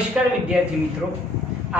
નમસ્કાર વિદ્યાર્થી મિત્રો,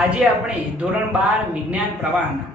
આજે આપણે ધોરણ 12 વિજ્ઞાન પ્રવાહના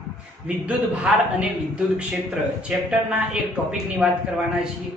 વિદ્યુત ભાર અને વિદ્યુત ક્ષેત્ર ચેપ્ટરના એક ટોપિકની વાત કરવાના છીએ,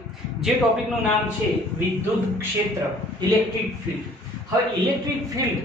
જે ટોપિકનું નામ છે વિદ્યુત ક્ષેત્ર ઇલેક્ટ્રિક ફિલ્ડ। હવે ઇલેક્ટ્રિક ફિલ્ડ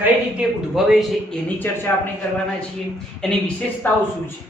કઈ રીતે ઉદ્ભવે છે એની ચર્ચા આપણે કરવાના છીએ, એની વિશેષતાઓ શું છે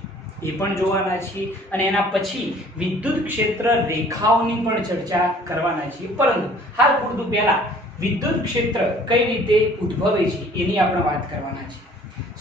એ પણ જોવાના છીએ અને એના પછી વિદ્યુત ક્ષેત્ર રેખાઓની પણ ચર્ચા કરવાના છીએ। પરંતુ હાલ પૂરતું પહેલા વિદ્યુત ક્ષેત્ર કઈ રીતે ઉદ્ભવે છે એની આપણે વાત કરવાના છે।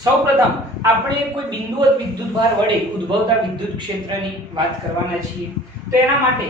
સૌપ્રથમ આપણે કોઈ બિંદુવત વિદ્યુતભાર વડે ઉદ્ભવતા વિદ્યુત ક્ષેત્રની વાત કરવાના છીએ। તો એના માટે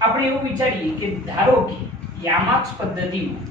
આપણે એવું વિચારીએ કે ધારો કે યામાક્ષ પદ્ધતિમાં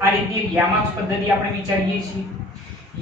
આ રીતે યામાક્ષ પદ્ધતિ આપણે વિચારીએ છીએ।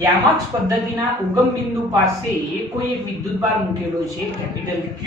યામાક્ષ પદ્ધતિના ઉગમ બિંદુ પાસે કોઈ એક વિદ્યુતભાર મૂકેલો છે કેપિટલ Q।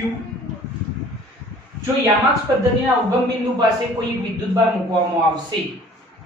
જો યામાક્ષ પદ્ધતિના ઉગમ બિંદુ પાસે કોઈ એક વિદ્યુતભાર મૂકવામાં આવશે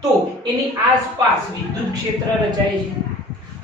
તો એની આસપાસ વિદ્યુત ક્ષેત્ર રચાય છે।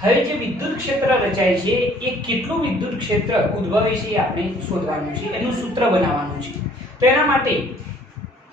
હવે જે વિદ્યુત ક્ષેત્ર રચાય છે એ કેટલું વિદ્યુત ક્ષેત્ર ઉદ્ભવે છે એ આપણે શોધવાનું છે, એનું સૂત્ર બનાવવાનું છે। તો એના માટે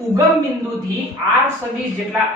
ઉગમ બિંદુથી r સદિશ જેટલા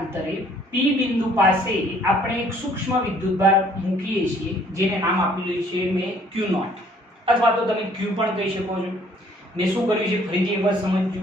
અંતરે P બિંદુ પાસે આપણે એક સૂક્ષ્મ વિદ્યુતભાર મૂકીએ છીએ, જેને નામ આપેલું છે મેં Q0 અથવા તો તમે Q પણ કહી શકો છો। મેં શું કર્યું છે ફરીથી એકવાર સમજજો।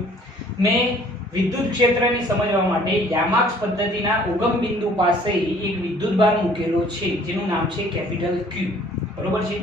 મેં વિદ્યુત ક્ષેત્રને સમજવા માટે યામાક્ષ પદ્ધતિના ઉગમ બિંદુ પાસે એક વિદ્યુતભાર મૂકેલો છે જેનું નામ છે કેપિટલ Q, બરોબર છે।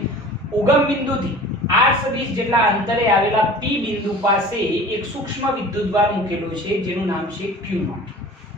ઉગમ બિંદુથી r સદિશ જેટલા અંતરે આવેલા P બિંદુ પાસે એક સૂક્ષ્મ વિદ્યુતભાર મૂકેલો છે જેનું નામ છે Q0,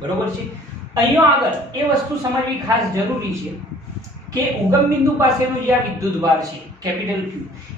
બરોબર છે। અહીંયા આગળ એ વસ્તુ સમજવી ખાસ જરૂરી છે કે ઉગમ બિંદુ પાસેનું જે આ વિદ્યુતભાર છે કેપિટલ Q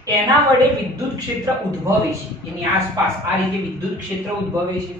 એના વડે વિદ્યુત ક્ષેત્ર ઉદ્ભવે છે, એની આસપાસ આ રીતે વિદ્યુત ક્ષેત્ર ઉદ્ભવે છે,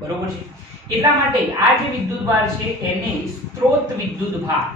બરોબર છે। એટલા માટે આ જે વિદ્યુતભાર છે એને સ્ત્રોત વિદ્યુતભાર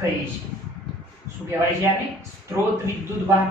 કહે છે। શું કહેવાય છે આને? સ્ત્રોત વિદ્યુતભાર,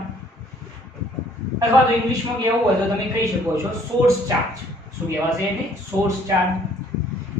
અથવા તો ઇંગ્લિશમાં કહેવું હોય તો તમે કહી શકો છો સોર્સ ચાર્જ। શું કહેવાશે એને? Source charge.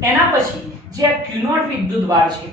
એના પછી જે આ Q0 વિદ્યુતભાર છે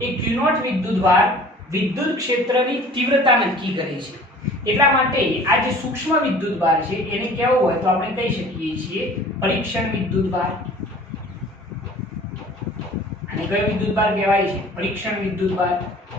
એ Q0 વિદ્યુતભાર વિદ્યુત ક્ષેત્રની તીવ્રતા નક્કી કરે છે। એટલા માટે આ જે સૂક્ષ્મ વિદ્યુતભાર છે એને કહેવું હોય તો આપણે કહી શકીએ છીએ પરીક્ષણ વિદ્યુતભાર। આને કયો વિદ્યુતભાર કહેવાય છે? પરીક્ષણ વિદ્યુતભાર।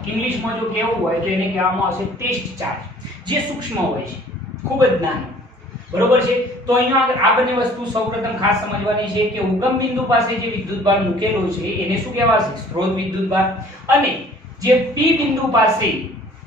ઇંગ્લિશમાં જો કહેવું હોય તો એને કહેવામાં આવશે ટેસ્ટ ચાર્જ, જે સૂક્ષ્મ હોય છે, ખૂબ જ નાનો, બરોબર છે। તો અહીંયા આગળ આ બંને વસ્તુ સૌપ્રથમ ખાસ સમજવાની છે કે ઉગમ બિંદુ પાસે જે વિદ્યુતભાર મૂકેલો છે એને શું કહેવાશે? સ્ત્રોત વિદ્યુતભાર। અને જે P બિંદુ પાસે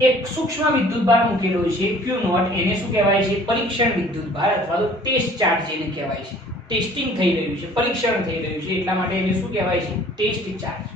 એક સૂક્ષ્મ વિદ્યુતભાર મૂકેલો છે Q0 એને શું કહેવાય છે? પરીક્ષણ વિદ્યુતભાર અથવા તો ટેસ્ટ ચાર્જ જેને કહેવાય છે। ટેસ્ટિંગ થઈ રહ્યું છે, પરીક્ષણ થઈ રહ્યું છે, એટલા માટે એને શું કહેવાય છે? Test charge.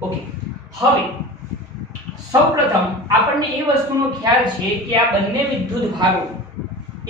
ઓકે, હવે સૌપ્રથમ આપણને એ વસ્તુનો ખ્યાલ છે કે આ બંને વિદ્યુતભારો એ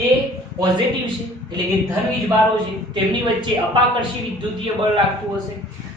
પોઝિટિવ છે, એટલે કે ધન વીજભારો છે, તેમની વચ્ચે અપાકર્ષી વિદ્યુતીય બળ લાગતું હશે।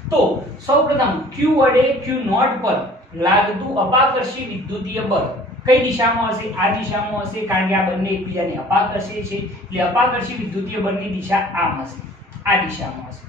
તો સૌપ્રથમ Q વડે Q0 પર લાગતું અપાકર્ષી વિદ્યુતીય બળ કઈ દિશામાં હશે? આ દિશામાં હશે, કારણ કે આ બંને એકબીજાને અપાકર્ષે છે, એટલે અપાકર્ષી વિદ્યુતીય બળની દિશા આમ હશે, આ દિશામાં હશે।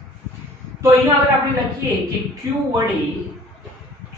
તો અહીંયા આગળ આપણે લખીએ કે Q વડે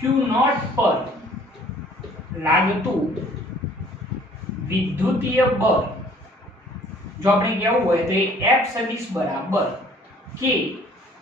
Q0 પર લાગતું વિદ્યુતીય બળ જો આપણે કહેવું હોય તો F સદિશ બરાબર કે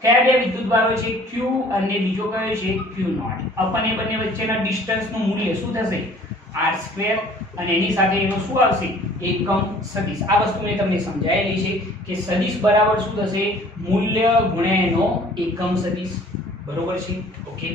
કયા બે વિદ્યુતભારો છે? Q અને બીજો કયો છે? Q0 અપન એ બંને વચ્ચેના ડિસ્ટન્સનું મૂલ્ય શું થશે? r² અને એની સાથે એનો શું આવશે? એકમ સદિશ। આ વસ્તુ મેં તમને સમજાયેલી છે કે સદિશ બરાબર શું થશે? મૂલ્ય ગુણ્યા એનો એકમ સદિશ, બરોબર છે। ઓકે,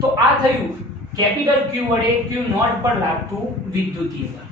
તો આ થયું કેપિટલ Q વડે Q0 પર લાગતું વિદ્યુતીય બળ,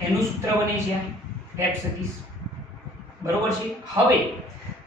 એનું સૂત્ર બને છે F સદિશ, બરોબર છે। હવે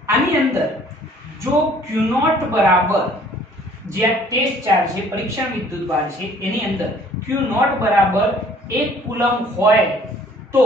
આની અંદર જો Q0 બરાબર જે આ ટેસ્ટ ચાર્જ છે, પરીક્ષણ વિદ્યુતભાર છે, એની અંદર Q0 બરાબર 1 કુલમ હોય તો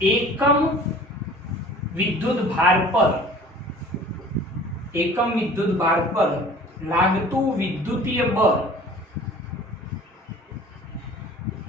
એકમ વિદ્યુતભાર પર લાગતું વિદ્યુતીય બળ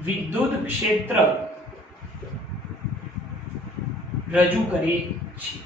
વિદ્યુત ક્ષેત્ર રજૂ કરે છે।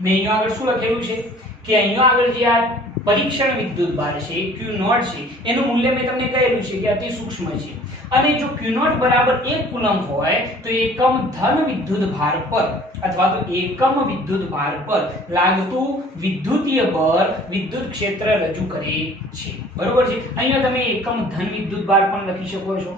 મેં અહીંયા આગળ શું લખેલું છે કે અહીંયા આગળ જે આ પરીક્ષણ વિદ્યુતભાર છે Q0 છે એનું મૂલ્ય મેં તમને કહેલું છે કે અતિ સૂક્ષ્મ છે અને જો Q0 બરાબર 1 કુલમ્બ હોય તો એકમ ધન વિદ્યુતભાર પર અથવા તો એકમ વિદ્યુતભાર પર લાગતું વિદ્યુતીય બળ વિદ્યુત ક્ષેત્ર રજૂ કરે છે બરોબર છે। અહીંયા તમે એકમ ધન વિદ્યુતભાર પણ લખી શકો છો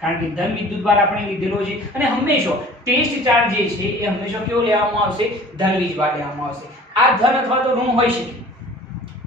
કારણ કે ધન વિદ્યુતભાર આપણે લીધેલો છે અને હંમેશા ટેસ્ટ ચાર્જ જે છે એ હંમેશા કેવો લેવામાં આવશે ધન વીજભાર લેવામાં આવશે। આ ધન અથવા તો ઋણ હોઈ શકે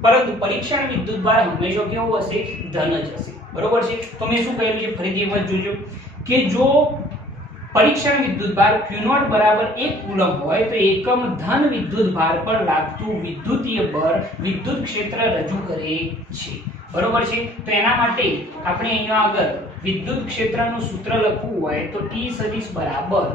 પરંતુ પરીક્ષણ વિદ્યુતભાર હંમેશા કેવો હશે ધન જ હશે બરોબર છે। તો મેં શું કહેલું છે ફરીથી એક વખત જોજો કે જો પરીક્ષણ વિદ્યુતભાર Q0 બરાબર 1 કુલમ્બ હોય તો એકમ ધન વિદ્યુતભાર પર લાગતું વિદ્યુતીય બળ વિદ્યુત ક્ષેત્ર રજૂ કરે છે બરોબર છે। તો એના માટે આપણે અહીંયા આગળ વિદ્યુત ક્ષેત્રનું સૂત્ર લખવું હોય તો E સદિશ બરાબર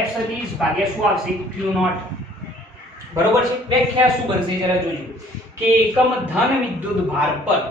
F સદિશ ભાગ્યા શું આવશે Q0 બરોબર છે। વ્યાખ્યા શું બનશે જરા જોજો કે એકમ ધન વિદ્યુતભાર પર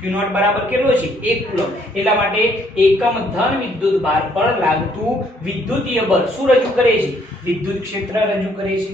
Q0 બરાબર કેટલો છે 1 કુલમ્બ એટલા માટે એકમ ધન વિદ્યુતભાર પર લાગતું વિદ્યુતીય બળ શું રજૂ કરે છે વિદ્યુત ક્ષેત્ર રજૂ કરે છે।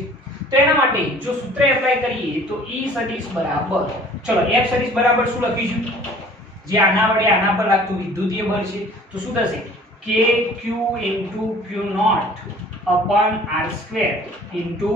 તો એના માટે જો સૂત્ર એપ્લાય કરીએ તો E સદિશ બરાબર ચલો F સદિશ બરાબર શું લખીશું જે આના વડે આના પર લાગતું વિદ્યુતીય બળ છે તો શું થશે KQ Q0 upon r² into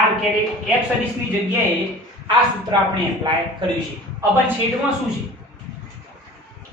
r caret F સદિશ ની જગ્યાએ આ સૂત્ર આપણે એપ્લાય કર્યું છે। અપન છેદમાં શું છે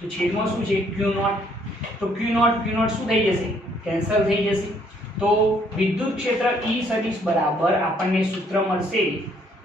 તો છેદમાં શું છે Q0 તો Q0 શું થઈ જશે કેન્સલ થઈ જશે। તો વિદ્યુત ક્ષેત્ર E સદિશ બરાબર આપણને સૂત્ર મળશે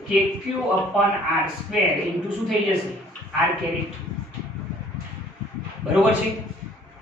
કે Q upon r² into શું થઈ જશે r કેરેટ બરોબર છે।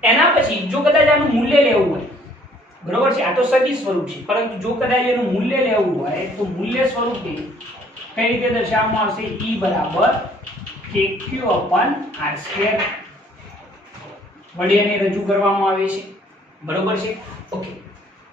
એના પછી જો કદાચ આનું મૂલ્ય લેવું હોય બરોબર છે આ તો સદિશ સ્વરૂપ છે પરંતુ જો કદાચ એનું મૂલ્ય લેવું હોય તો મૂલ્ય સ્વરૂપે કઈ રીતે દર્શાવવામાં આવશે E બરાબર KQ upon r² વડે એને રજૂ કરવામાં આવે છે બરોબર છે ઓકે।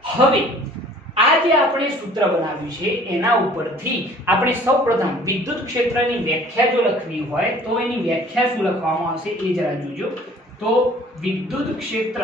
હવે આ જે આપણે સૂત્ર બનાવ્યું છે એના ઉપરથી આપણે સૌપ્રથમ વિદ્યુત ક્ષેત્રની વ્યાખ્યા જો લખવી હોય તો એની વ્યાખ્યા શું લખવામાં આવશે એ જરા જોજો। તો વિદ્યુત ક્ષેત્ર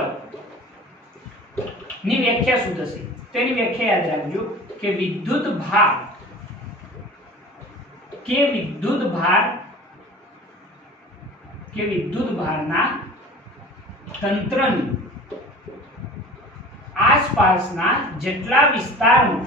ની વ્યાખ્યા શું થશે તો એની વ્યાખ્યા યાદ રાખજો કે વિદ્યુત ભારના તંત્રની આસપાસના જેટલા વિસ્તારમાં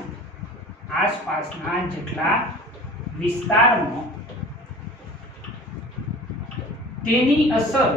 તેની અસર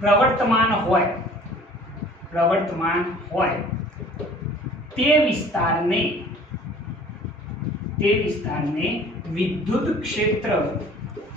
પ્રવર્તમાન હોય તે વિસ્તારને વિદ્યુત ક્ષેત્ર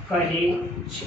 કહે છે।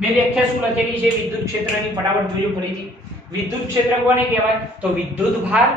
મેં વ્યાખ્યા શું લખેલી છે વિદ્યુત ક્ષેત્રની ફટાફટ જોજો ફરીથી। વિદ્યુત ક્ષેત્ર કોને કહેવાય તો વિદ્યુત ભાર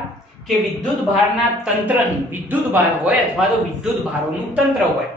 કે વિદ્યુત ભારના તંત્રની વિદ્યુત ભાર હોય અથવા તો વિદ્યુત ભારોનું તંત્ર હોય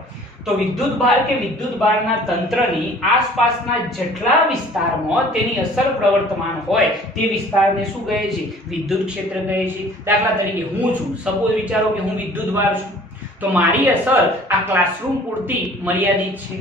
તો વિદ્યુત ભાર કે વિદ્યુત ભારના તંત્રની આસપાસના જેટલા વિસ્તારમાં તેની અસર પ્રવર્તમાન હોય તે વિસ્તારને શું કહે છે વિદ્યુત ક્ષેત્ર કહે છે। દાખલા તરીકે હું છું સપોઝ વિચારો કે હું વિદ્યુત ભાર છું તો મારી અસર આ ક્લાસરૂમ પૂરતી મર્યાદિત છે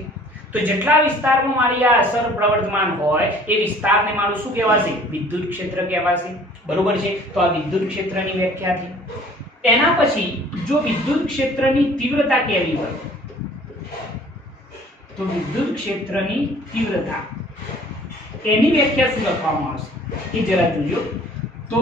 તો જેટલા વિસ્તારમાં મારી આ અસર પ્રવર્તમાન હોય એ વિસ્તારને મારું શું કહેવાશે વિદ્યુત ક્ષેત્ર કહેવાશે બરોબર છે। તો આ વિદ્યુત ક્ષેત્રની વ્યાખ્યા થઈ। એના પછી જો વિદ્યુત ક્ષેત્રની તીવ્રતા કેવી હોય તો વિદ્યુત ક્ષેત્રની તીવ્રતા એની વ્યાખ્યા શું લખવામાં આવશે એ જરા જોજો। તો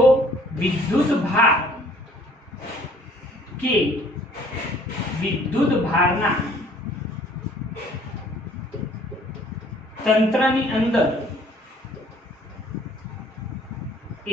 વિદ્યુત ભાર કે વિદ્યુત ભારના તંત્રની અંદર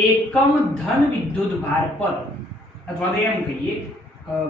એકમ ધન વિદ્યુત ભાર પર અથવા તો એમ કહીએ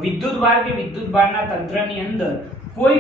વિદ્યુત ભાર કે વિદ્યુત ભારના તંત્રની અંદર કોઈ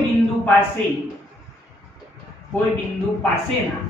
બિંદુ પાસેના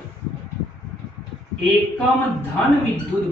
એકમ ધન વિદ્યુત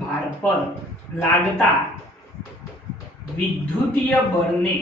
ભાર પર લાગતા વિદ્યુતીય બળને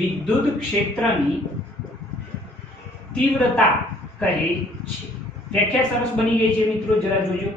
વિદ્યુત ક્ષેત્રની તીવ્રતા કહે છે। વ્યાખ્યા સરસ બની ગઈ છે મિત્રો જરા જોજો।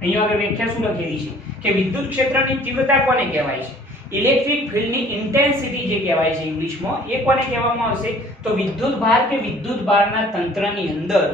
અહીંયા આગળ વ્યાખ્યા શું લખેલી છે કે વિદ્યુત ક્ષેત્રની તીવ્રતા કોને કહેવાય છે ઇલેક્ટ્રિક ફિલ્ડની ઇન્ટેન્સિટી જે કહેવાય છે ઇંગ્લિશમાં એ કોને કહેવામાં આવશે તો વિદ્યુત ભાર કે વિદ્યુત ભારના તંત્રની અંદર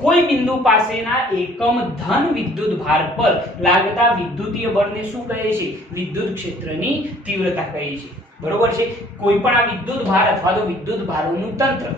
કોઈ બિંદુ પાસેના એકમ ધન વિદ્યુત ભાર પર લાગતા વિદ્યુતીય બળને શું કહે છે? વિદ્યુત ક્ષેત્રની તીવ્રતા કહે છે. બરોબર છે. કોઈ પણ આ વિદ્યુત ભાર અથવા તો વિદ્યુત ભારોનું તંત્ર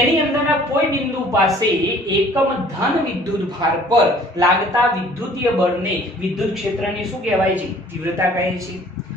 એની અંદરના કોઈ બિંદુ પાસે એકમ ધન વિદ્યુત ભાર પર લાગતા વિદ્યુતીય બળને વિદ્યુત ક્ષેત્રની શું કહેવાય છે? તીવ્રતા કહે છે.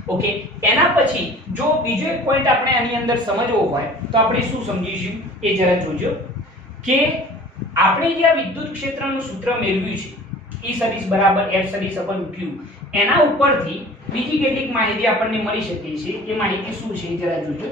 ઓકે, એના પછી જો બીજો એક પોઈન્ટ આપણે આની અંદર સમજવો હોય તો આપણે શું સમજીશું એ જરા જોજો કે આપણે જે આ વિદ્યુત ક્ષેત્રનું સૂત્ર મેળવ્યું છે E સદિશ બરાબર F સદિશ upon Q, એના ઉપરથી બીજી કેટલીક માહિતી આપણને મળી શકે છે. એ માહિતી શું છે જરા જોજો.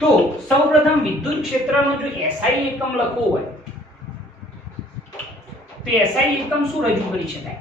તો સૌપ્રથમ વિદ્યુત ક્ષેત્રનો જો SI એકમ લખવો હોય તો SI એકમ શું રજૂ કરી શકાય?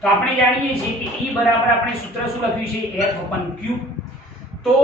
તો આપણે જાણીએ છીએ કે E બરાબર આપણે સૂત્ર શું લખ્યું છે? F upon Q. તો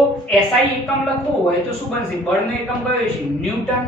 SI એકમ લખવો હોય તો શું બનશે? બળનો એકમ કયો છે? ન્યૂટન.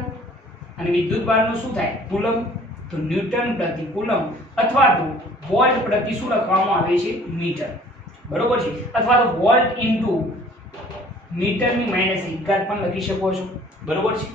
અને વિદ્યુત ભારનું શું થાય? કુલમ. તો ન્યૂટન પ્રતિ કુલમ અથવા તો વોલ્ટ પ્રતિ શું લખવામાં આવે છે? મીટર. બરોબર છે. અથવા તો વોલ્ટ ઇન્ટુ મીટરની માઈનસ 1 પણ લખી શકો છો. બરોબર છે.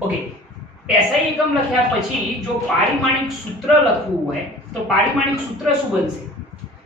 ઓકે, SI એકમ લખ્યા પછી જો પારિમાણિક સૂત્ર લખવું હોય તો પારિમાણિક સૂત્ર શું બનશે?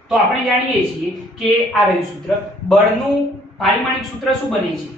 તો આપણે જાણીએ છીએ કે આ રહ્યું સૂત્ર. બળનું પારિમાણિક સૂત્ર શું બને છે?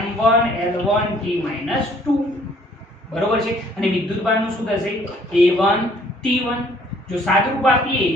m1L1T-2. બરોબર છે. અને વિદ્યુત ભારનું શું થશે? A1T1. જો સાદુરૂપ આપીએ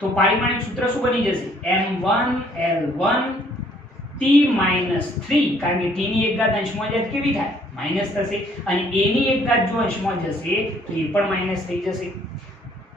તો પારિમાણિક સૂત્ર શું બની જશે? m1L1T-3, કારણ કે t ની એક ઘાત અંશમાં જાત કેવી થાય? માઈનસ થશે. અને a ની એક ઘાત જો અંશમાં જશે તો એ પણ માઈનસ થઈ જશે.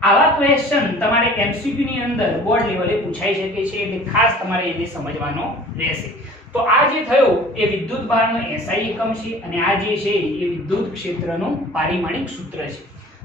આવા ક્વેશ્ચન તમારે MCQ ની અંદર બોર્ડ લેવલે પૂછાઈ શકે છે, એટલે ખાસ તમારે એને સમજવાનો રહેશે. તો આ જે થયો એ વિદ્યુત ભારનો SI એકમ છે અને આ જે છે એ વિદ્યુત ક્ષેત્રનું પારિમાણિક સૂત્ર છે.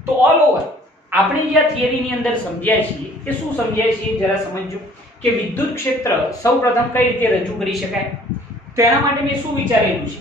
તો ઓલ ઓવર આપણે જે આ થિયરીની અંદર સમજ્યા છીએ એ શું સમજ્યા છીએ જરા સમજજો કે વિદ્યુત ક્ષેત્ર સૌપ્રથમ કઈ રીતે રજૂ કરી શકાય. તો એના માટે મેં શું વિચારેલું છે?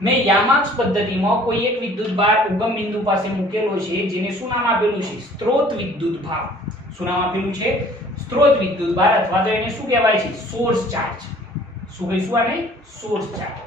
મેં યામાક્સ પદ્ધતિમાં કોઈ એક વિદ્યુત ભાર ઉગમ બિંદુ પાસે મૂકેલો છે જેને શું નામ આપેલું છે? સ્ત્રોત વિદ્યુત ભાર. શું નામ આપેલું છે? સ્ત્રોત વિદ્યુત ભાર, અથવા તો એને શું કહેવાય છે? Source charge. શું કહીશું આને? Source charge.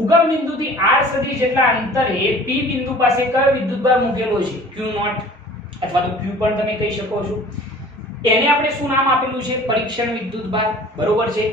ઉગમ બિંદુથી r સદિશ જેટલા અંતરે p બિંદુ પાસે કયો વિદ્યુત ભાર મૂકેલો છે? Q0 અથવા તો Q પણ તમે કહી શકો છો. એને આપણે શું નામ આપેલું છે? પરીક્ષણ વિદ્યુત ભાર. બરોબર છે.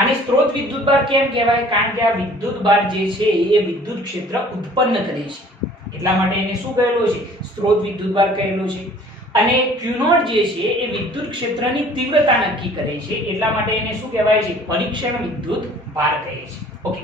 આને સ્ત્રોત વિદ્યુત ભાર કેમ કહેવાય? કારણ કે આ વિદ્યુત ભાર જે છે એ વિદ્યુત ક્ષેત્ર ઉત્પન્ન કરે છે, એટલા માટે એને શું કહેલો છે? સ્ત્રોત વિદ્યુત ભાર કહેલો છે. અને Q0 જે છે એ વિદ્યુત ક્ષેત્રની તીવ્રતા નક્કી કરે છે, એટલા માટે એને શું કહેવાય છે? પરીક્ષણ વિદ્યુત ભાર કહે છે. ઓકે,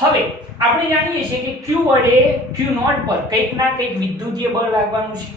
હવે આપણે જાણીએ છીએ કે Q વડે Q0 પર કંઈક ના કંઈક વિદ્યુતીય બળ લાગવાનું છે.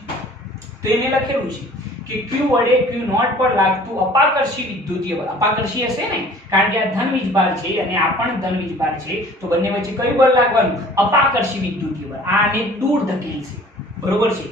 તો એને લખેલું છે કે Q વડે Q0 પર લાગતું અપાકર્ષી વિદ્યુતીય બળ. અપાકર્ષી હશે ને, કારણ કે આ ધન વીજભાર છે અને આ પણ ધન વીજભાર છે, તો બંને વચ્ચે કયું બળ લાગવાનું? અપાકર્ષી વિદ્યુતીય બળ. આને દૂર ધકેલશે. બરોબર છે.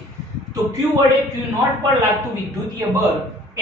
તો Q વડે Q0 પર લાગતું વિદ્યુતીય બળ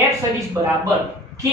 F સદિશ બરાબર K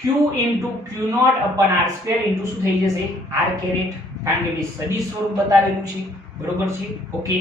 Q into Q0 upon R2 into શું થઈ જશે? R કેરેટ, કારણ કે મેં સદિશ સ્વરૂપ બતાવેલું છે. બરોબર છે. ઓકે,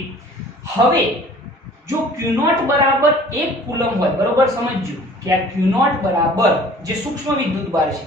હવે જો Q0 બરાબર 1 કુલમ હોય, બરોબર સમજજો કે આ Q0 બરાબર જે સૂક્ષ્મ વિદ્યુત ભાર છે,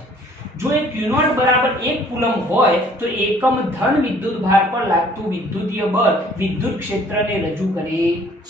જો એ Q0 બરાબર 1 કુલમ હોય તો એકમ ધન વિદ્યુત ભાર પર લાગતું વિદ્યુતીય બળ વિદ્યુત ક્ષેત્રને રજૂ કરે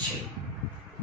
છે.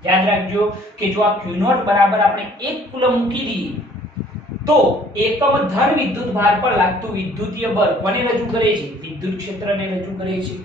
યાદ રાખજો કે જો આ Q0 બરાબર આપણે 1 કુલમ મૂકી દઈએ તો એકમ ધન વિદ્યુત ભાર પર લાગતું વિદ્યુતીય બળ કોને રજૂ કરે છે? વિદ્યુત ક્ષેત્રને રજૂ કરે છે.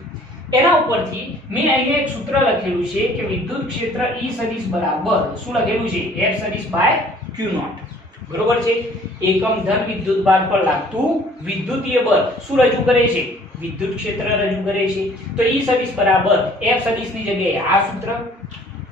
એના ઉપરથી મેં અહીંયા એક સૂત્ર લખેલું છે કે વિદ્યુત ક્ષેત્ર E સદિશ બરાબર શું લખેલું છે? F સદિશ બાય Q0. બરોબર છે. એકમ ધન વિદ્યુત ભાર પર લાગતું વિદ્યુતીય બળ શું રજૂ કરે છે? વિદ્યુત ક્ષેત્ર રજૂ કરે છે. તો E સદિશ બરાબર F સદિશની જગ્યાએ આ સૂત્ર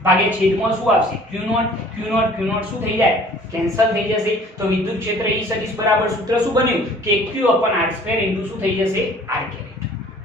ભાગે છેદમાં શું આવશે? Q0. Q0 શું થઈ જાય? કેન્સલ થઈ જશે. તો વિદ્યુત ક્ષેત્ર E સદિશ બરાબર સૂત્ર શું બન્યું કે Q upon R2 into શું થઈ જશે? R caret.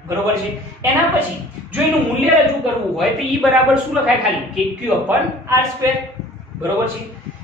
બરોબર છે. એના પછી જો એનું મૂલ્ય રજૂ કરવું હોય તો E બરાબર શું લખાય? ખાલી કે Q upon R2. બરોબર છે.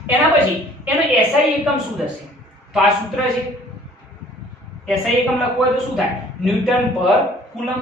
એના પછી એનો SI એકમ શું થશે? તો આ સૂત્ર છે. SI એકમ લખવું હોય તો શું થાય? ન્યૂટન પર કુલમ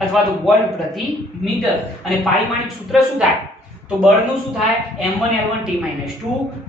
અથવા તો વોલ્ટ પ્રતિ મીટર. અને પારિમાણિક સૂત્ર શું થાય? તો બળનું શું થાય? m1L1T-2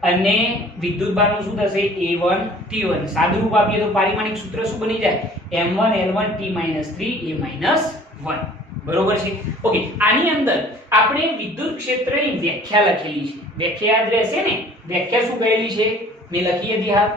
અને વિદ્યુત ભારનું શું થશે? A1T1. સાદુરૂપ આપીએ તો પારિમાણિક સૂત્ર શું બની જાય? m1L1T-3 A-1. બરોબર છે. ઓકે, આની અંદર આપણે વિદ્યુત ક્ષેત્રની વ્યાખ્યા લખેલી છે. વ્યાખ્યા યાદ રહેશે ને? વ્યાખ્યા શું કહેલી છે મેં લખી હતી હા,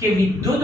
કે વિદ્યુત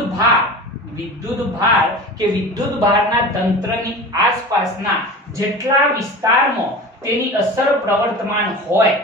ભાર કે વિદ્યુત ભારના તંત્રની આસપાસના જેટલા વિસ્તારમાં તેની અસર પ્રવર્તમાન હોય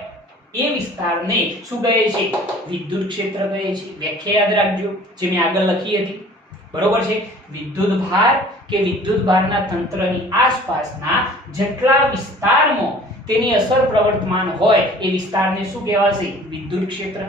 એ વિસ્તારને શું કહે છે? વિદ્યુત ક્ષેત્ર કહે છે. વ્યાખ્યા યાદ રાખજો જે મેં આગળ લખી હતી. બરોબર છે. વિદ્યુત ભાર કે વિદ્યુત ભારના તંત્રની આસપાસના જેટલા વિસ્તારમાં તેની અસર પ્રવર્તમાન હોય એ વિસ્તારને શું કહેવાશે? વિદ્યુત ક્ષેત્ર.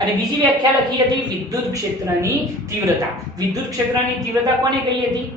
અને બીજી વ્યાખ્યા લખી હતી વિદ્યુત ક્ષેત્રની તીવ્રતા. વિદ્યુત ક્ષેત્રની તીવ્રતા કોને કહી હતી?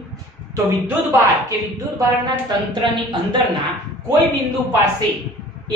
તો વિદ્યુત ભાર કે વિદ્યુત ભારના તંત્રની અંદરના કોઈ બિંદુ પાસે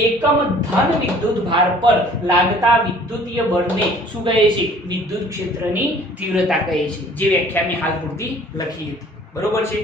એકમ ધન વિદ્યુત ભાર પર લાગતા વિદ્યુતીય બળને શું કહે છે? વિદ્યુત ક્ષેત્રની તીવ્રતા કહે છે. જે વ્યાખ્યા મેં હાલ પૂરતી લખી હતી. બરોબર છે.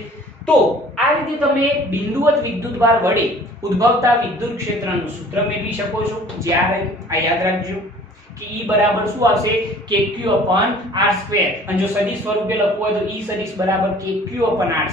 તો આ રીતે તમે બિંદુવત વિદ્યુત ભાર વડે ઉદ્ભવતા વિદ્યુત ક્ષેત્રનું સૂત્ર મેળવી શકો છો. જે આ યાદ રાખજો કે E બરાબર શું આવશે? kq/r². અને જો સદિશ સ્વરૂપે લખવું હોય તો E સદિશ બરાબર kq/r²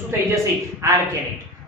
શું થઈ જશે? r².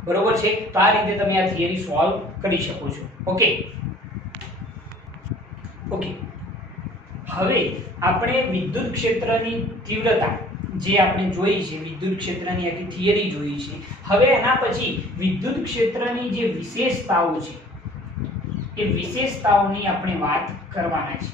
બરોબર છે. તો આ રીતે તમે આ થિયરી સોલ્વ કરી શકો છો. ઓકે. હવે આપણે વિદ્યુત ક્ષેત્રની તીવ્રતા જે આપણે જોઈ છે, વિદ્યુત ક્ષેત્રની આખી થિયરી જોઈ છે. હવે એના પછી વિદ્યુત ક્ષેત્રની જે વિશેષતાઓ છે એ વિશેષતાઓની આપણે વાત કરવાના છે.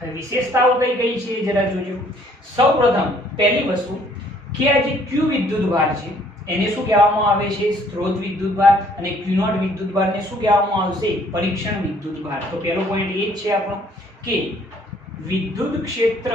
હવે વિશેષતાઓ કઈ કઈ છે જરા જોજો. સૌપ્રથમ પહેલી વસ્તુ કે આ જે q વિદ્યુત ભાર છે એને શું કહેવામાં આવે છે? સ્ત્રોત વિદ્યુત ભાર. અને q0 વિદ્યુત ભારને શું કહેવામાં આવશે? પરીક્ષણ વિદ્યુત ભાર. તો પહેલો પોઈન્ટ એ જ છે આપણો કે વિદ્યુત ક્ષેત્ર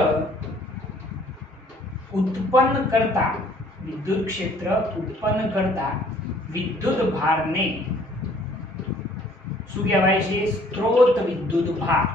ઉત્પન્ન કરતા વિદ્યુત ભારને શું કહેવાય છે? સ્ત્રોત વિદ્યુત ભાર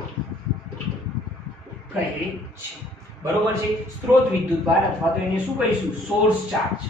કહે છે. બરોબર છે. સ્ત્રોત વિદ્યુત ભાર અથવા તો એને શું કહીશું? Source charge.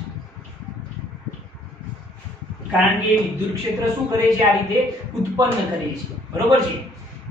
કારણ કે વિદ્યુત ક્ષેત્ર શું કરે છે? આ રીતે ઉત્પન્ન કરે છે. બરોબર છે.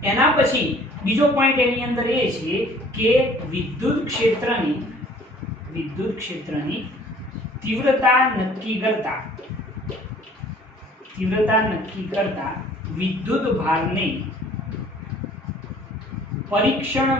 એના પછી બીજો પોઈન્ટ એની અંદર એ છે કે વિદ્યુત ક્ષેત્રની તીવ્રતા નક્કી કરતા વિદ્યુત ભારને પરીક્ષણ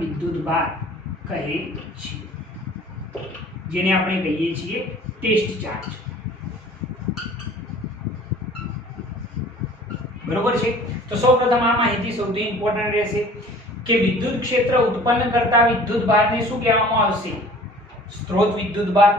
વિદ્યુત ભાર કહે છે. જેને આપણે કહીએ છીએ ટેસ્ટ ચાર્જ. બરોબર છે. તો સૌપ્રથમ આ માહિતી સૌથી ઇમ્પોર્ટન્ટ રહેશે કે વિદ્યુત ક્ષેત્ર ઉત્પન્ન કરતા વિદ્યુત ભારને શું કહેવામાં આવશે? સ્ત્રોત વિદ્યુત ભાર.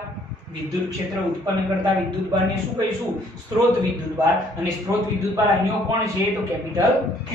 વિદ્યુત ક્ષેત્ર ઉત્પન્ન કરતા વિદ્યુત ભારને શું કહીશું? સ્ત્રોત વિદ્યુત ભાર. અને સ્ત્રોત વિદ્યુત ભાર અહીંયા કોણ છે? તો કેપિટલ Q.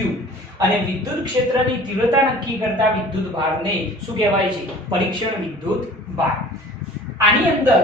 અને વિદ્યુત ક્ષેત્રની તીવ્રતા નક્કી કરતા વિદ્યુત ભારને શું કહેવાય છે? પરીક્ષણ વિદ્યુત ભાર. આની અંદર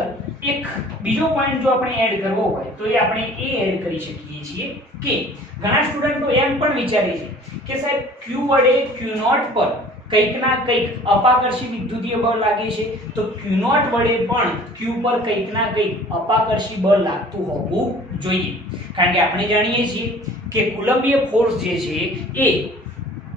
એક બીજો પોઈન્ટ જો આપણે એડ કરવો હોય તો એ આપણે એડ કરી શકીએ છીએ કે ઘણા સ્ટુડન્ટો એમ પણ વિચારે છે કે સાહેબ Q વડે Q0 પર કંઈક ના કંઈક અપાકર્ષી વિદ્યુતીય બળ લાગે છે. તો Q0 વડે પણ Q પર કંઈક ના કંઈક અપાકર્ષી બળ લાગતું હોવું જોઈએ. કારણ કે આપણે જાણીએ છીએ કે કુલંબીય ફોર્સ જે છે એ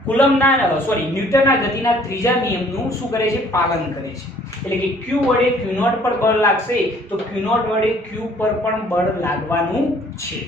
ન્યૂટનના ગતિના ત્રીજા નિયમનું શું કરે છે? પાલન કરે છે. એટલે કે Q વડે Q0 પર બળ લાગશે તો Q0 વડે Q પર પણ બળ લાગવાનું છે.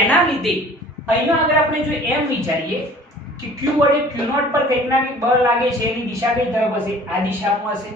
એના લીધે અહીંયા આગળ આપણે જો એમ વિચારીએ કે Q વડે Q0 પર કંઈક ના કંઈક બળ લાગે છે, એની દિશા કઈ તરફ હશે? આ દિશામાં હશે.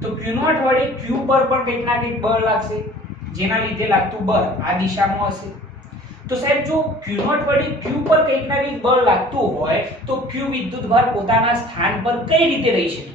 તો Q0 વડે Q પર પણ કંઈક ના કંઈક બળ લાગશે, જેના લીધે લાગતું બળ આ દિશામાં હશે. તો સાહેબ જો Q0 વડે Q પર કંઈક ના કંઈક બળ લાગતું હોય તો Q વિદ્યુત ભાર પોતાના સ્થાન પર કઈ રીતે રહી શકે?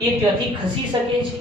એ ત્યાંથી ખસી શકે છે?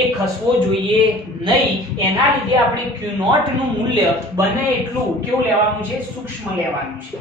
એ ખસવો જોઈએ નહીં. એના લીધે આપણે Q0 નું મૂલ્ય બને એટલું કેવું લેવાનું છે? સૂક્ષ્મ લેવાનું છે.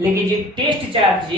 એટલે કે જે ટેસ્ટ ચાર્જ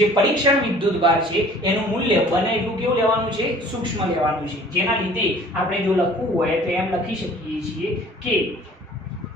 જે પરીક્ષણ વિદ્યુત ભાર છે એનું મૂલ્ય બને એટલું કેવું લેવાનું છે? સૂક્ષ્મ લેવાનું છે. જેના લીધે આપણે જો લખવું હોય તો એમ લખી શકીએ છીએ કે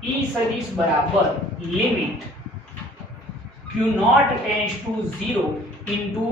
E સદિશ બરાબર limit Q0 tends to 0 into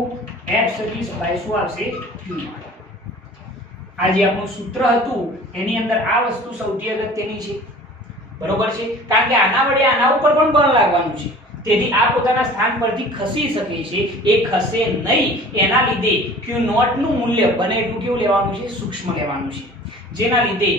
F સદિશ બાય શું આવશે? Q0. આ જે આપણું સૂત્ર હતું એની અંદર આ વસ્તુ સૌથી અગત્યની છે. બરોબર છે. કારણ કે આના વડે આના ઉપર પણ બળ લાગવાનું છે. તેથી આ પોતાના સ્થાન પરથી ખસી શકે છે, એ ખસે નહીં. એના લીધે Q0 નું મૂલ્ય બને એટલું કેવું લેવાનું છે? સૂક્ષ્મ લેવાનું છે. જેના લીધે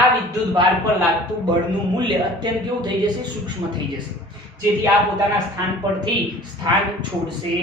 આ વિદ્યુત ભાર પર લાગતું બળનું મૂલ્ય અત્યંત કેવું થઈ જશે? સૂક્ષ્મ થઈ જશે. જેથી આ પોતાના સ્થાન પરથી સ્થાન છોડશે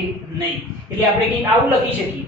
નહીં. એટલે આપણે કંઈક આવું લખી શકીએ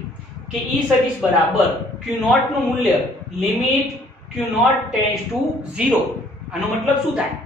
કે E સદિશ બરાબર Q0 નું મૂલ્ય લિમિટ Q0 ટેન્ડ્સ ટુ 0. આનો મતલબ શું થાય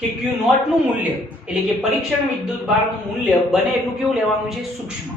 કે Q0 નું મૂલ્ય એટલે કે પરીક્ષણ વિદ્યુત ભારનું મૂલ્ય બને એટલું કેવું લેવાનું છે? સૂક્ષ્મ.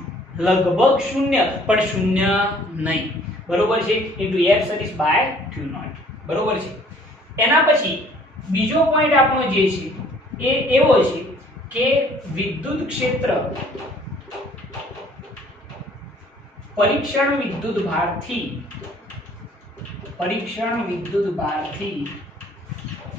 લગભગ શૂન્ય, પણ શૂન્ય નહીં. બરોબર છે? ઇન્ટુ F સદિશ બાય Q0. બરોબર છે? એના પછી બીજો પોઈન્ટ આપણો જે છે એ એવો છે કે વિદ્યુત ક્ષેત્ર પરીક્ષણ વિદ્યુત ભારથી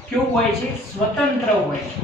કેવું હોય છે? સ્વતંત્ર હોય છે.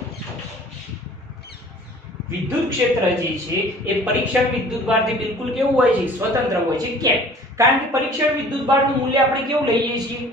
વિદ્યુત ક્ષેત્ર જે છે એ પરીક્ષણ વિદ્યુત ભારથી બિલકુલ કેવું હોય છે? સ્વતંત્ર હોય છે. કેમ? કારણ કે પરીક્ષણ વિદ્યુત ભારનું મૂલ્ય આપણે કેવું લઈએ છીએ?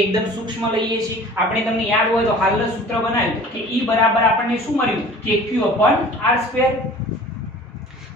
એકદમ સૂક્ષ્મ લઈએ છીએ. આપણે તમને યાદ હોય તો હાલનું સૂત્ર બનાવ્યું કે E બરાબર આપણને શું મળ્યું? કે Q/R².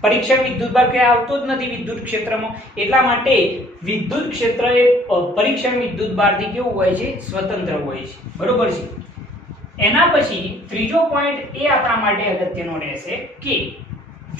પરીક્ષણ વિદ્યુત ભાર કે આવતો જ નથી વિદ્યુત ક્ષેત્રમાં, એટલા માટે વિદ્યુત ક્ષેત્ર એ પરીક્ષણ વિદ્યુત ભારથી કેવું હોય છે? સ્વતંત્ર હોય છે. બરોબર છે? એના પછી ત્રીજો પોઈન્ટ એ આપણા માટે અગત્યનો રહેશે કે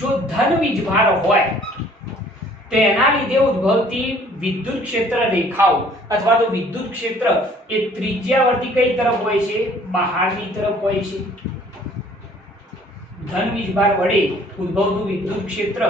જો ધન વીજભાર હોય તો એના લીધે ઉદ્ભવતી વિદ્યુત ક્ષેત્ર રેખાઓ અથવા તો વિદ્યુત ક્ષેત્ર એ ત્રિજ્યાવર્તી કઈ તરફ હોય છે? બહારની તરફ હોય છે. ધન વીજભાર વડે ઉદ્ભવતું વિદ્યુત ક્ષેત્ર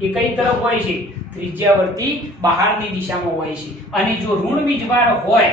એ કઈ તરફ હોય છે? ત્રિજ્યાવર્તી બહારની દિશામાં હોય છે. અને જો ઋણ વીજભાર હોય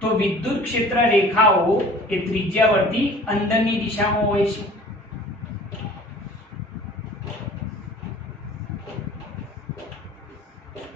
તો વિદ્યુત ક્ષેત્ર રેખાઓ એ ત્રિજ્યાવર્તી અંદરની દિશામાં હોય છે.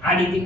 આ રીતે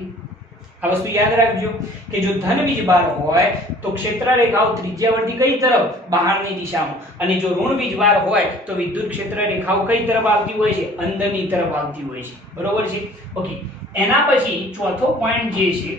આ વસ્તુ યાદ રાખજો કે જો ધન વીજભાર હોય તો ક્ષેત્ર રેખાઓ ત્રિજ્યાવર્તી કઈ તરફ? બહારની દિશામાં. અને જો ઋણ વીજભાર હોય તો વિદ્યુત ક્ષેત્ર રેખાઓ કઈ તરફ આવતી હોય છે? અંદરની તરફ આવતી હોય છે. બરોબર છે? ઓકે. એના પછી ચોથો પોઈન્ટ જે છે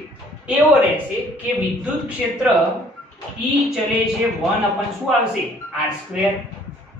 એવો રહેશે કે વિદ્યુત ક્ષેત્ર E ચલે છે 1 શું આવશે? R².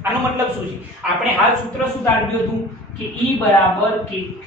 આનો મતલબ શું છે? આપણે હાલ સૂત્ર શું તારવ્યું હતું કે E બરાબર કે Q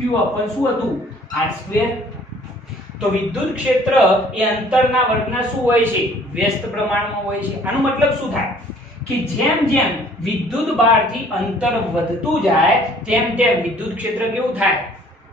શું હતું? R². તો વિદ્યુત ક્ષેત્ર એ અંતરના વર્ગના શું હોય છે? વ્યસ્ત પ્રમાણમાં હોય છે. આનો મતલબ શું થાય કે જેમ જેમ વિદ્યુત ભારથી અંતર વધતું જાય તેમ તેમ વિદ્યુત ક્ષેત્ર કેવું થાય?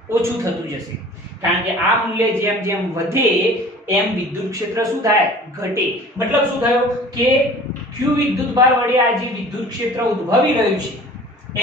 ઓછું થતું જશે. કારણ કે આ મૂલ્ય જેમ જેમ વધે એમ વિદ્યુત ક્ષેત્ર શું થાય? ઘટે. મતલબ શું થયો કે Q વિદ્યુત ભાર વડે આ જે વિદ્યુત ક્ષેત્ર ઉદ્ભવી રહ્યું છે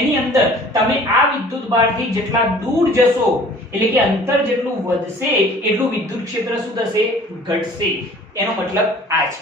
એની અંદર તમે આ વિદ્યુત ભારથી જેટલા દૂર જશો એટલે કે અંતર જેટલું વધશે એટલું વિદ્યુત ક્ષેત્ર શું થશે? ઘટશે. એનો મતલબ આ છે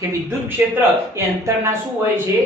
કે વિદ્યુત ક્ષેત્ર એ અંતરના શું હોય છે?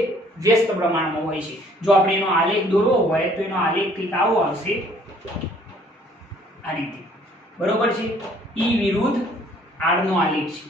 વ્યસ્ત પ્રમાણમાં હોય છે. જો આપણે એનો આલેખ દોરવો હોય તો એનો આલેખ કંઈક આવો આવશે, આ રીતે. બરોબર છે? E વિરુદ્ધ R નો આલેખ છે.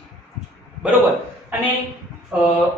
બરોબર? અને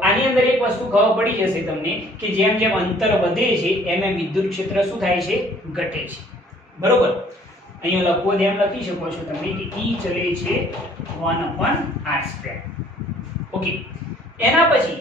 આની અંદર એક વસ્તુ ખબર પડી જશે તમને કે જેમ જેમ અંતર વધે છે એમ એમ વિદ્યુત ક્ષેત્ર શું થાય છે? ઘટે છે. બરોબર? અહીંયા લખવો તેમ લખી શકો છો તમે કે E ચલે છે 1/R². ઓકે. એના પછી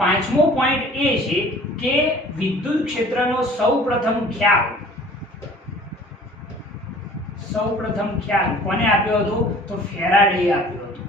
પાંચમો પોઈન્ટ એ છે કે વિદ્યુત ક્ષેત્રનો સૌપ્રથમ ખ્યાલ કોને આપ્યો હતો? તો ફેરાડે આપ્યો હતો.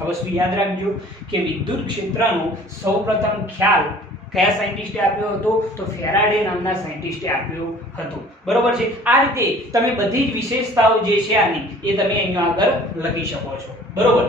આ વસ્તુ યાદ રાખજો કે વિદ્યુત ક્ષેત્રનો સૌપ્રથમ ખ્યાલ કયા સાયન્ટિસ્ટે આપ્યો હતો? તો ફેરાડે નામના સાયન્ટિસ્ટે આપ્યો હતો. બરોબર છે? આ રીતે તમે બધી જ વિશેષતાઓ જે છે આની એ તમે અહીંયા આગળ લખી શકો છો. બરોબર?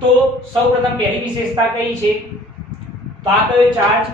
તો સૌપ્રથમ પહેલી વિશેષતા કઈ છે? તો આ કયો ચાર્જ?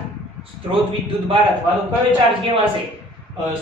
સ્ત્રોત વિદ્યુત ભાર અથવા તો કયો ચાર્જ કહેવાશે?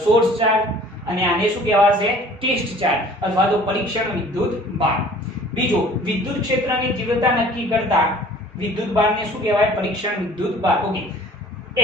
Source charge. અને આને શું કહેવાશે? ટેસ્ટ ચાર્જ અથવા તો પરીક્ષણ વિદ્યુત ભાર. બીજો, વિદ્યુત ક્ષેત્રની તીવ્રતા નક્કી કરતા વિદ્યુત ભારને શું કહેવાય? પરીક્ષણ વિદ્યુત ભાર. ઓકે.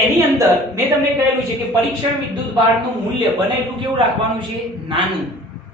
એની અંદર મેં તમને કહેલું છે કે પરીક્ષણ વિદ્યુત ભારનું મૂલ્ય બને એટલું કેવું રાખવાનું છે? નાનું.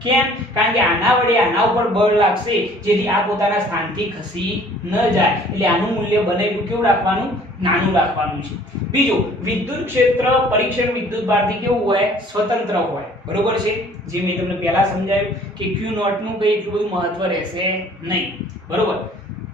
કેમ? કારણ કે આના વડે આના ઉપર બળ લાગશે જેથી આ પોતાના સ્થાનથી ખસી ન જાય. એટલે આનું મૂલ્ય બને એટલું કેવું રાખવાનું? નાનું રાખવાનું છે. બીજું, વિદ્યુત ક્ષેત્ર પરીક્ષણ વિદ્યુત ભારથી કેવું હોય? સ્વતંત્ર હોય. બરોબર છે? જે મેં તમને પહેલા સમજાવ્યું કે Q0 નું કઈ એટલું બધું મહત્વ રહેશે નહીં. બરોબર?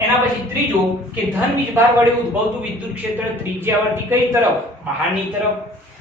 એના પછી ત્રીજો કે ધન વીજભાર વડે ઉદ્ભવતું વિદ્યુત ક્ષેત્ર ત્રિજ્યાવર્તી કઈ તરફ? બહારની તરફ.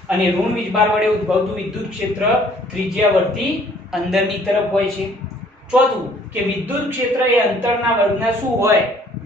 અને ઋણ વીજભાર વડે ઉદ્ભવતું વિદ્યુત ક્ષેત્ર ત્રિજ્યાવર્તી અંદરની તરફ હોય છે. ચોથું કે વિદ્યુત ક્ષેત્ર એ અંતરના વર્ગના શું હોય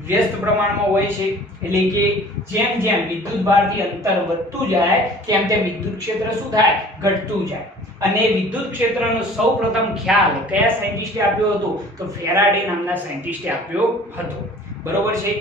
વ્યસ્ત પ્રમાણમાં હોય છે, એટલે કે જેમ જેમ વિદ્યુત ભારથી અંતર વધતું જાય તેમ તેમ વિદ્યુત ક્ષેત્ર શું થાય ઘટતું જાય. અને વિદ્યુત ક્ષેત્રનો સૌપ્રથમ ખ્યાલ કયા સાયન્ટિસ્ટે આપ્યો હતો તો ફેરાડે નામના સાયન્ટિસ્ટે આપ્યો હતો. બરોબર છે.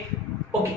ઓકે,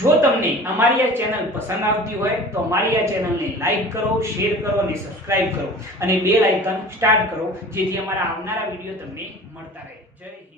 જો તમને અમારી આ ચેનલ પસંદ આવતી હોય તો અમારી આ ચેનલને લાઈક કરો, શેર કરો અને સબસ્ક્રાઇબ કરો અને બેલ આઇકન સ્ટાર્ટ કરો જેથી અમારા આવનારા વિડિયો તમને મળતા રહે. જય હિન્દ.